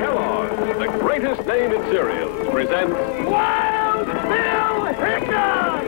Kellogg's, the greatest name in cereals, presents Wild Bill Hickok!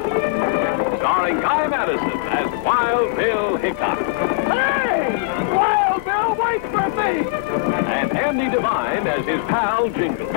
Starring Guy Madison as Wild Bill Hickok. Hey! Wild Bill, wait for me! And Andy Devine as his pal Jingles.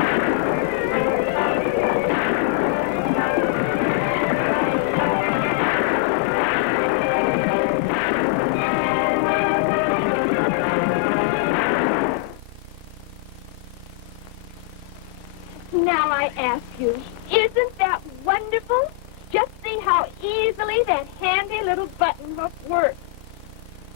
Now I ask you, isn't that wonderful? Just see how easily that handy little button hook works.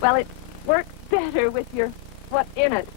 Well, it works better with your foot in it.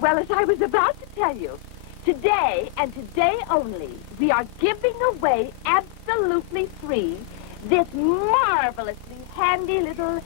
Well, as I was about to tell you, today and today only, we are giving away absolutely free this marvelously handy little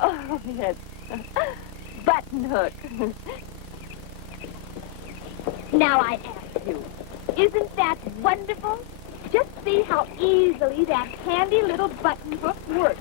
oh, yes, button hook. Now I ask you, isn't that wonderful? Just see how easily that handy little button hook works.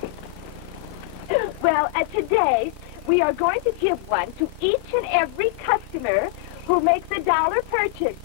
Well, today, we are going to give one to each and every customer who makes $1 purchase.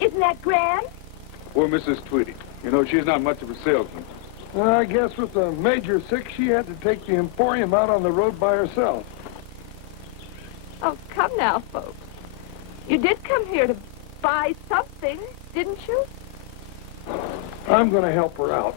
Isn't that grand? Poor Mrs. Tweedy. You know, she's not much of a salesman. Well, I guess with the Major sick, she had to take the Emporium out on the road by herself. Oh, come now, folks. You did come here to buy something, didn't you? I'm going to help her out.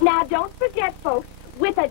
Now, don't forget, folks, with $1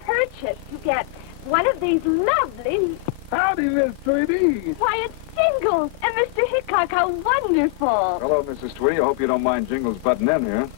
purchase, you get one of these lovely... Howdy, Miss Tweedy. Why, it's Jingles and Mr. Hickok. How wonderful. Hello, Mrs. Tweedy. I hope you don't mind Jingles butting in here.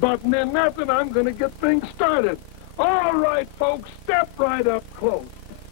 Button in nothing, I'm going to get things started. All right, folks, step right up close.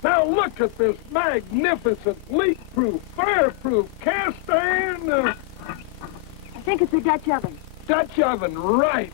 Now look at this magnificent leak-proof, fire-proof cast iron... I think it's a Dutch oven. Dutch oven, right.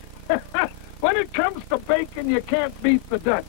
When it comes to baking, you can't beat the Dutch.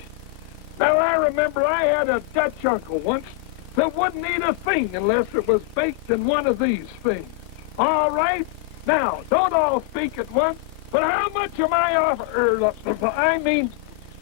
Now, I remember I had a Dutch uncle once that wouldn't eat a thing unless it was baked in one of these things. All right? Now, don't all speak at once, but how much am I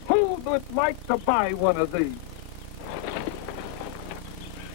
who would like to buy one of these?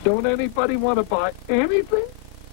Don't anybody want to buy anything?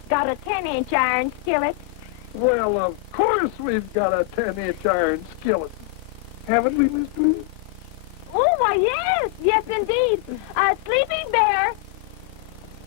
Got a 10-inch iron skillet? Well, of course we've got a 10-inch iron skillet. Haven't we, Miss Tweedy? Oh, why, yes. Yes, indeed. Sleeping Bear,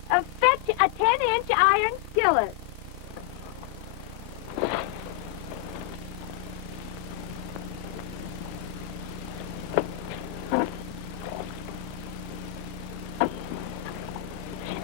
fetch a 10-inch iron skillet.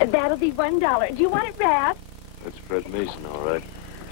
That'll be $1. Do you want it wrapped? That's Fred Mason, all right.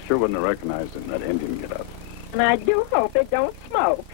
Sure wouldn't have recognized him, that Indian get up. And I do hope it don't smoke.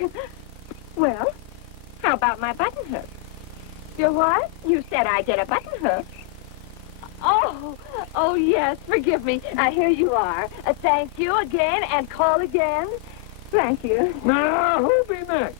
Well, how about my button hook? Your what? You said I get a button hook. Oh, yes, forgive me. Here you are. Thank you again, and call again. Thank you. Now, who'll be next?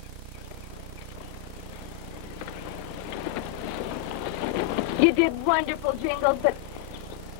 You did wonderful, Jingles, but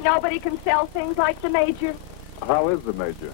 nobody can sell things like the Major. How is the Major?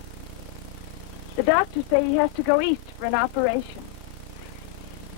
The doctors say he has to go east for an operation.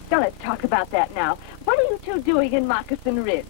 Now, let's talk about that now. What are you two doing in Moccasin Ridge?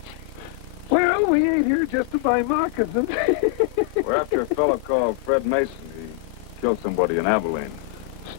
Well, we ain't here just to buy moccasins. We're after a fellow called Fred Mason. He killed somebody in Abilene.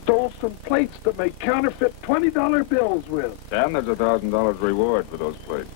Stole some plates to make counterfeit $20 bills with. And there's $1,000 reward for those plates.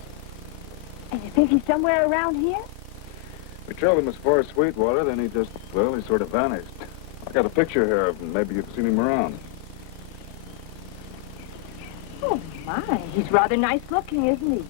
And you think he's somewhere around here? We trailed him as far as Sweetwater, then he sort of vanished. I got a picture here of him. Maybe you've seen him around. Oh, my. He's rather nice looking, isn't he?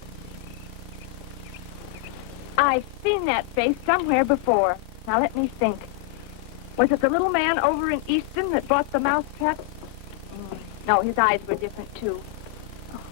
I've seen that face somewhere before. Now, let me think. Was it the little man over in Easton that bought the mousetrap? No, his eyes were different, too.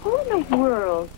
Who in the world?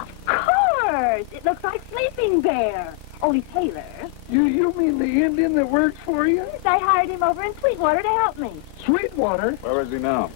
Of course! It looks like Sleeping Bear. Only paler. You mean the Indian that works for you? Yes, I hired him over in Sweetwater to help me. Sweetwater? Where is he now?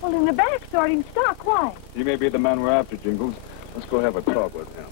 Well, in the back, sorting stock. Why? He may be the man we're after, Jingles. Let's go have a talk with him.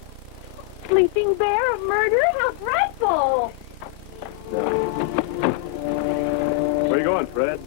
Sleeping Bear, a murder? How dreadful! Where you going, Fred?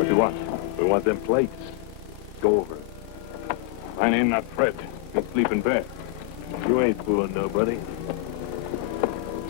What do you want? We want them plates. Go over it. My name not Fred. You sleep in bed. You ain't fooling nobody.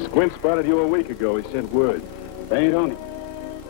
Squint spotted you a week ago. He sent word. They ain't on it.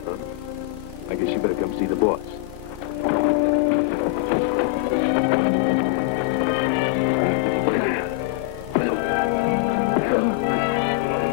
Huh? I guess you better come see the boss.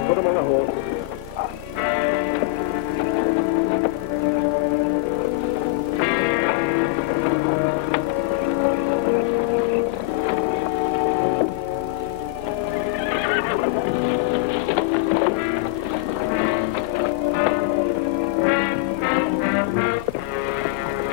Put him on the horse.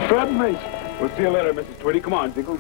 Fred Mason. We'll see you later, Mrs. Twitty. Come on, Jingles.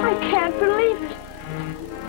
I can't believe it.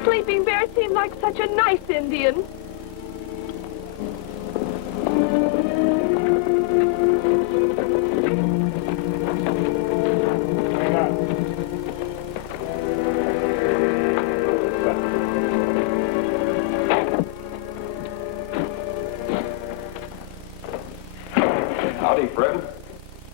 Sleeping Bear seemed like such a nice Indian. Howdy, Fred.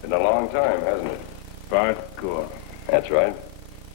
Been a long time, hasn't it? Hardcore. That's right.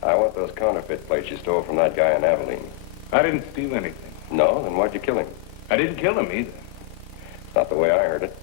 I want those counterfeit plates you stole from that guy in Abilene. I didn't steal anything. No? Then why'd you kill him? I didn't kill him either. Not the way I heard it.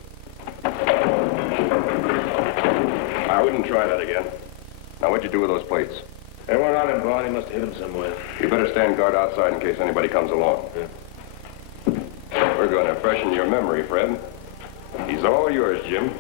I wouldn't try that again. Now, what'd you do with those plates? They weren't on him, Vaughn. He must have hid them somewhere. You better stand guard outside in case anybody comes along. Yeah. We're going to freshen your memory, Fred. He's all yours, Jim.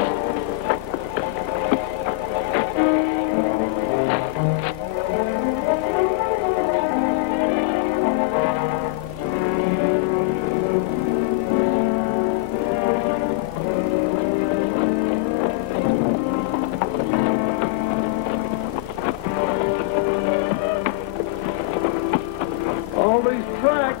All these tracks.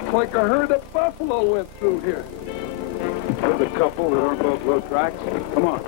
It's like a herd of buffalo went through here. There's a couple that aren't buffalo tracks. Come on.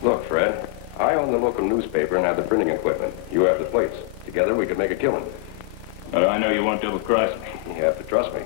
Look, Fred, I own the local newspaper and have the printing equipment. You have the plates. Together, we could make a killing. How do I know you won't double-cross me? You have to trust me.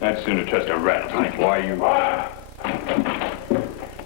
I'd sooner trust a rattlesnake. Why, you...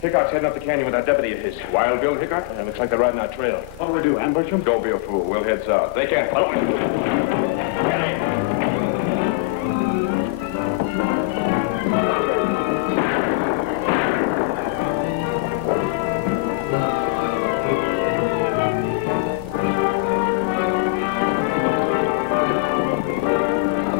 Hickok's heading up the canyon with that deputy of his. Wild Bill Hickok? Looks like they're riding our trail. What do we do, ambush them? Don't be a fool. We'll head south. They can't follow me.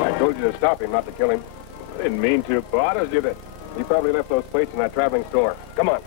I told you to stop him, not to kill him. I didn't mean to, but Yes, you did. He probably left those plates in that traveling store. Come on.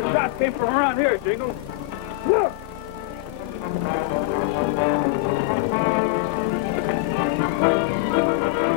those shots came from around here, Jingles. Look!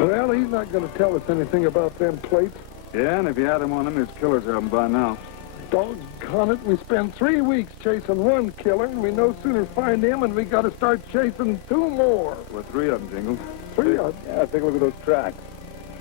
Well, he's not going to tell us anything about them plates. Yeah, and if you had him on him, his killers have him by now. Doggone it, we spent 3 weeks chasing one killer, and we no sooner find him, and we got to start chasing 2 more. Well, 3 of them, Jingles. 3 of them. Yeah, take a look at those tracks.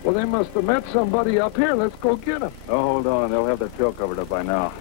Well, they must have met somebody up here. Let's go get them. Oh, hold on. They'll have their trail covered up by now.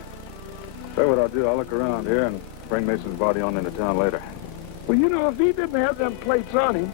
Tell you what I'll do. I'll look around here and bring Mason's body on into town later. Well, you know, if he didn't have them plates on him,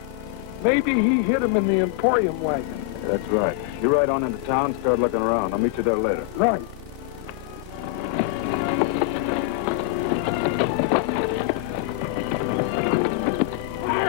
maybe he hid them in the Emporium wagon. That's right. You ride on into town and start looking around. I'll meet you there later. Right.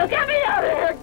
Get me out of here!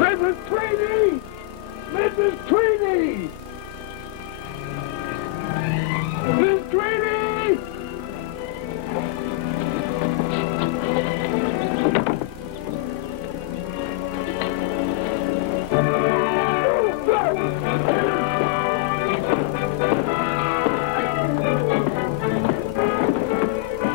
Mrs. Tweedy! Mrs. Tweedy! Miss Tweedy!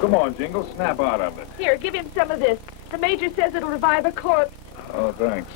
Come on, Jingles, snap out of it. Here, give him some of this. The major says it'll revive a corpse. Oh, thanks.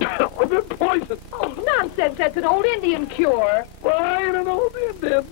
I've been poisoned. Oh, nonsense. That's an old Indian cure. Well, I ain't an old Indian.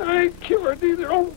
I ain't cured either. Oh,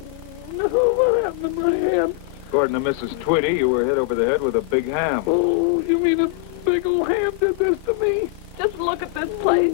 no, what happened to my hand? According to Mrs. Tweedy, you were hit over the head with a big ham. Oh, you mean a big old ham did this to me? Just look at this place.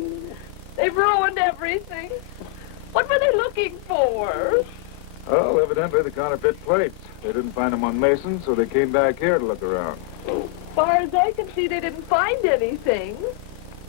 They've ruined everything. What were they looking for? Well, evidently the counterfeit plates. They didn't find them on Mason, so they came back here to look around. As far as I can see, they didn't find anything.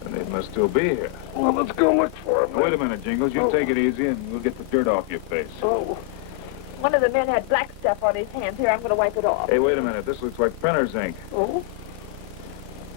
And they must still be here. Well, let's go look for them. Wait a minute, Jingles. You take it easy, and we'll get the dirt off your face. Oh. One of the men had black stuff on his hands. Here, I'm going to wipe it off. Hey, wait a minute. This looks like printer's ink. Oh?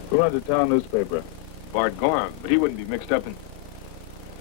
Who runs the town newspaper? Bart Gorham, but he wouldn't be mixed up in...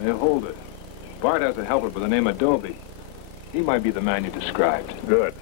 Hey, hold it. Bart has a helper by the name of Dobie. He might be the man you described. Good.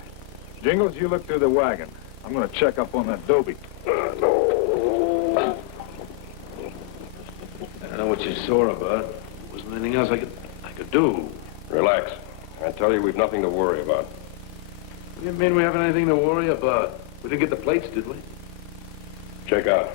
Jingles, you look through the wagon. I'm going to check up on that Dobie. I know what you saw about. There wasn't anything else I could do. Relax. I tell you, we've nothing to worry about. What do you mean we haven't anything to worry about? We didn't get the plates, did we? Check out.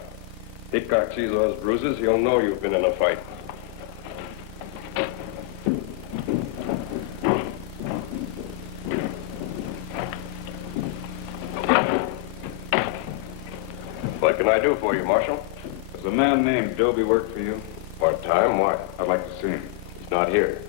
Hickok sees those bruises, he'll know you've been in a fight. What can I do for you, Marshal? Does a man named Dobie work for you? Part-time? Why? I'd like to see him. He's not here.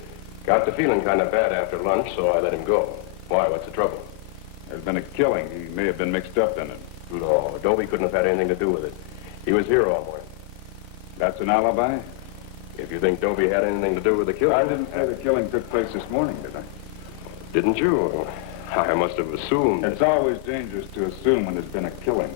Got to feeling kind of bad after lunch, so I let him go. Why? What's the trouble? There's been a killing. He may have been mixed up in it. No, Dobie couldn't have had anything to do with it. He was here all morning. That's an alibi? If you think Dobie had anything to do with the killing... I didn't say the killing took place this morning, did I? Didn't you? I must have assumed... It's always dangerous to assume when there's been a killing.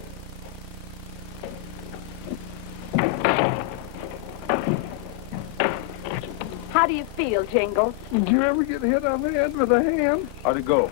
How do you feel, Jingles? Did you ever get hit on the head with a ham? How'd it go?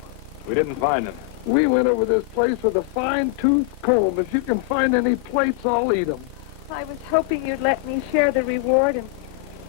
We didn't find him. We went over this place with a fine-tooth comb. If you can find any plates, I'll eat them. I was hoping you'd let me share the reward and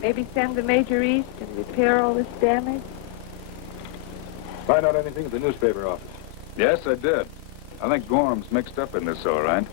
maybe send the Major east and repair all this damage. Find out anything at the newspaper office? Yes, I did. I think Gorham's mixed up in this, all right.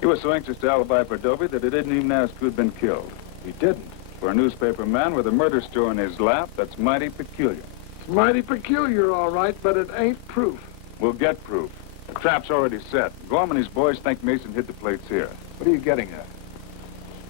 He was so anxious to alibi for Dobie that he didn't even ask who'd been killed. He didn't. For a newspaper man with a murder store in his lap, that's mighty peculiar. It's mighty peculiar, all right, but it ain't proof. We'll get proof. The trap's already set. Gorham and his boys think Mason hid the plates here. What are you getting at?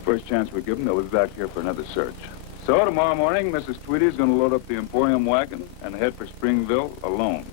First chance we give them, they'll be back here for another search. So tomorrow morning, Mrs. Tweedy's going to load up the Emporium wagon and head for Springville alone.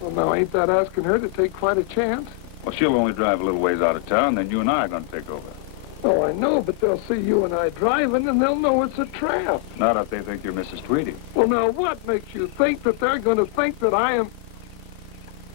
Well, now, ain't that asking her to take quite a chance? Well, she'll only drive a little ways out of town, then you and I are going to take over. Oh, I know, but they'll see you and I driving, and they'll know it's a trap. Not if they think you're Mrs. Tweedy. Well, now, what makes you think that they're going to think that I am...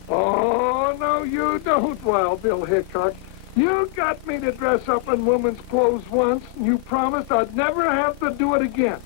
Oh, no, you don't, Wild Bill Hickok. You got me to dress up in woman's clothes once, and you promised I'd never have to do it again.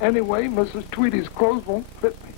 Anyway, Mrs. Tweedy's clothes won't fit me.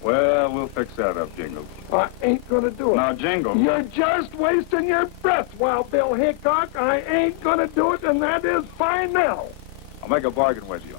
Well, we'll fix that up, Jingles. I ain't going to do it. Now, Jingles... You're just wasting your breath, Wild Bill Hickok. I ain't going to do it, and that is final. I'll make a bargain with you.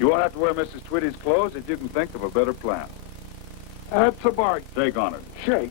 You won't have to wear Mrs. Tweedy's clothes if you can think of a better plan. That's a bargain. Shake on it. Shake.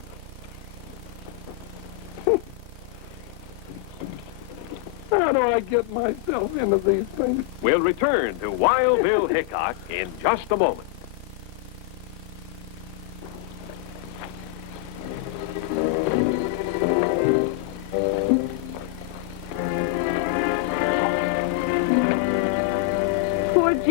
How do I get myself into these things? We'll return to Wild Bill Hickok in just a moment.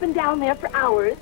up and down there for hours.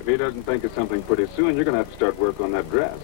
If he doesn't think of something pretty soon, you're going to have to start work on that dress.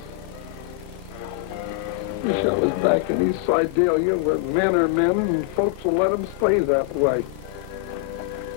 Wish I was back in East Sidelia where men are men and folks will let them stay that way.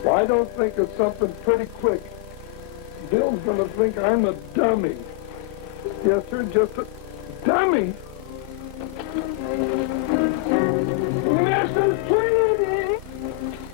Well, I don't think of something pretty quick. Bill's going to think I'm a dummy. Yes, sir, just a dummy. Mrs. Tweedy!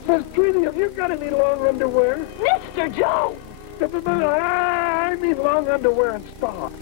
Miss Tweedy, have you got any long underwear? Mr. Joe! I mean long underwear in stock.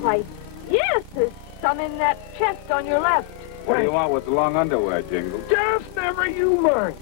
Why, yes, there's some in that chest on your left. What do you want with the long underwear, Jingles? Just never you mind.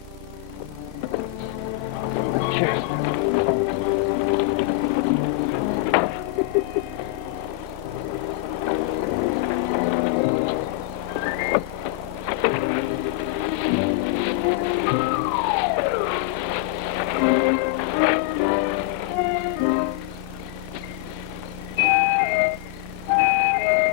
Chest.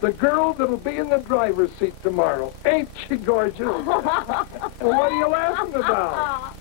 The girl that'll be in the driver's seat tomorrow. Ain't she gorgeous? And what are you laughing about?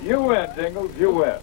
You win, Jingles, you win.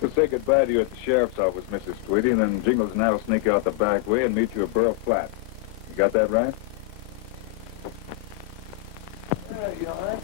We'll say goodbye to you at the sheriff's office, Mrs. Tweedy, and then Jingles and I will sneak out the back way and meet you at Burl Flat. You got that right? There you are.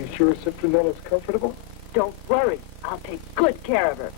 You sure Citronella's comfortable? Don't worry. I'll take good care of her.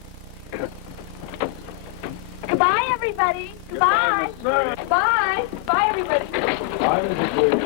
Goodbye, everybody. Goodbye. Goodbye. Bye, everybody. Bye, Mrs. Tweedy.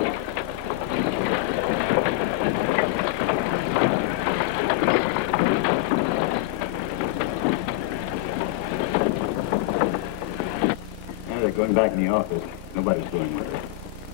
They're going back in the office. Nobody's going with her.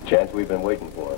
Chance we've been waiting for.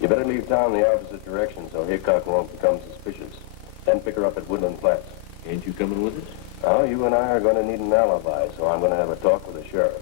You better leave town the opposite direction so Hickok won't become suspicious. Then pick her up at Woodland Flats. Ain't you coming with us? Now, you and I are going to need an alibi, so I'm going to have a talk with the sheriff.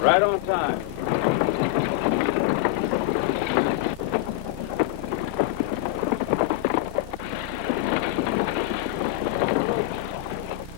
Right on time.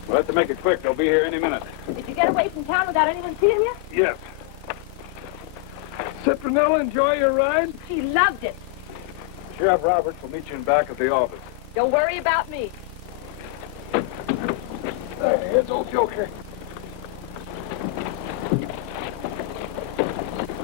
We'll have to make it quick. They'll be here any minute. Did you get away from town without anyone seeing you? Yes. Citronella, enjoy your ride? She loved it. Sheriff Roberts will meet you in back of the office. Don't worry about me. Hey, here's old Joker.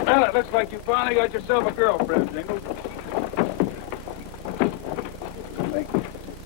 Well, it looks like you finally got yourself a girlfriend, Jingles.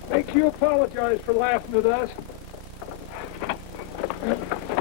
Make you apologize for laughing at us.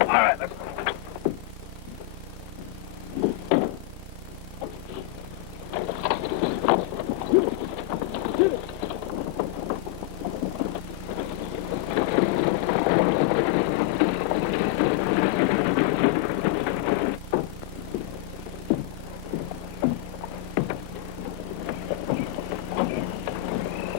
All right, let's go.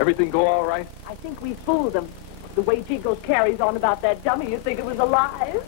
Everything go all right? I think we fooled them. The way Jingles carries on about that dummy, you'd think it was alive.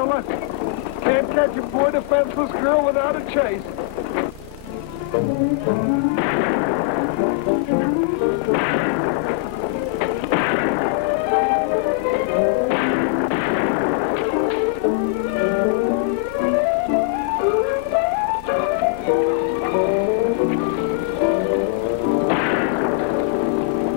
Citronella. Can't catch a poor defenseless girl without a chase.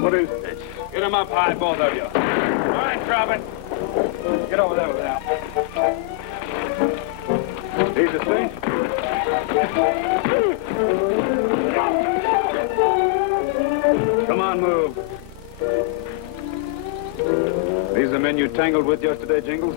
What is this? Get him up high, both of you. All right, drop it. Get over there with that. Easy, see? Come on, move. These the men you tangled with yesterday, Jingles?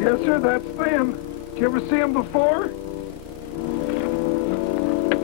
Yes, sir, that's them. Did you ever see them before?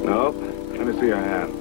Nope. Let me see your hand.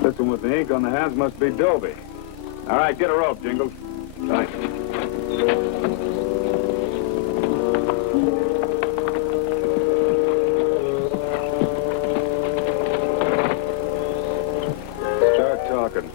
This one with the ink on the hands must be Dobie. All right, get a rope, Jingles. Thanks. Start talking.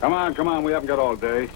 Come on, we haven't got all day.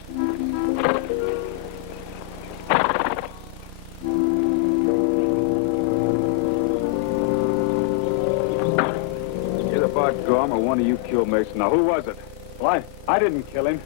Either Bart Gorm or one of you killed Mason. Now, who was it? Well, I didn't kill him.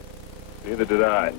Neither did I.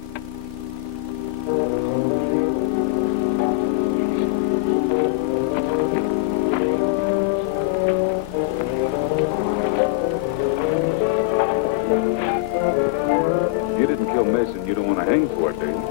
You didn't kill Mason. You don't want to hang for it, do you?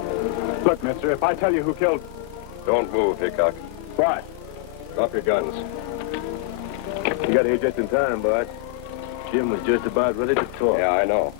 Look, mister, if I tell you who killed... Don't move, Hickok. Why? Drop your guns. You got here just in time, Bart. Jim was just about ready to talk. Yeah, I know.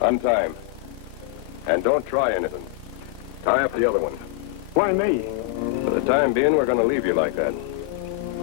Untie him. And don't try anything. Tie up the other one. Why me? For the time being, we're going to leave you like that.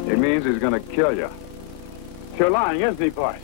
He means he's going to kill you. You're lying, isn't he, Bart?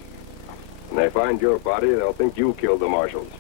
When they find your body, they'll think you killed the marshals.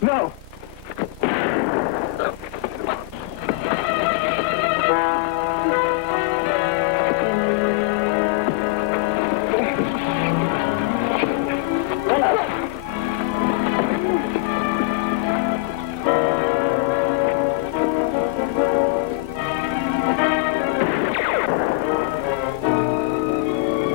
No!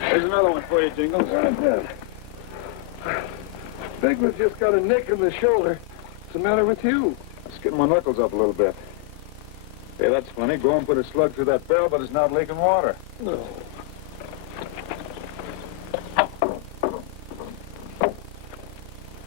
Here's another one for you, Jingles. Big one's just got a nick in the shoulder. What's the matter with you? Let's get my knuckles up a little bit. Hey, that's funny. Go and put a slug through that barrel, but it's not leaking water. No.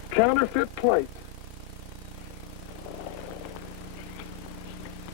Counterfeit plate.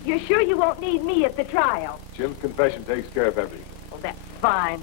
You're sure you won't need me at the trial? Jim's confession takes care of everything. Well, that's fine.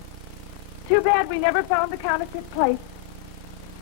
Too bad we never found the counterfeit plate.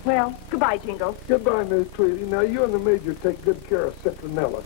Well, goodbye, Jingles. Goodbye, Miss Tweedy. Now, you and the Major take good care of Citronella.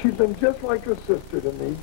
She's been just like a sister to me.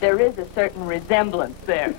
There is a certain resemblance there.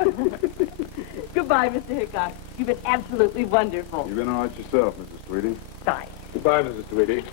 Goodbye, Mr. Hickok. You've been absolutely wonderful. You've been all right yourself, Mrs. Tweedy. Bye. Goodbye, Mrs. Tweedy.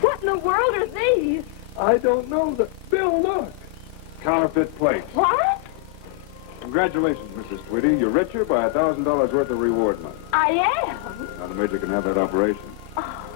What in the world are these? I don't know that. Bill, look. Counterfeit plates. What? Congratulations, Mrs. Tweedy. You're richer by $1,000 worth of reward money. I am? Now the Major can have that operation.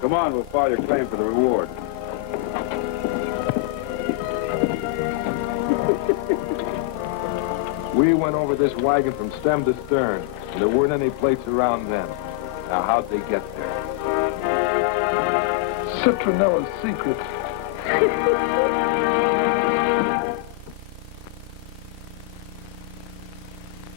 Come on, we'll file your claim for the reward. We went over this wagon from stem to stern, and there weren't any plates around then. Now, how'd they get there? Citronella's secret.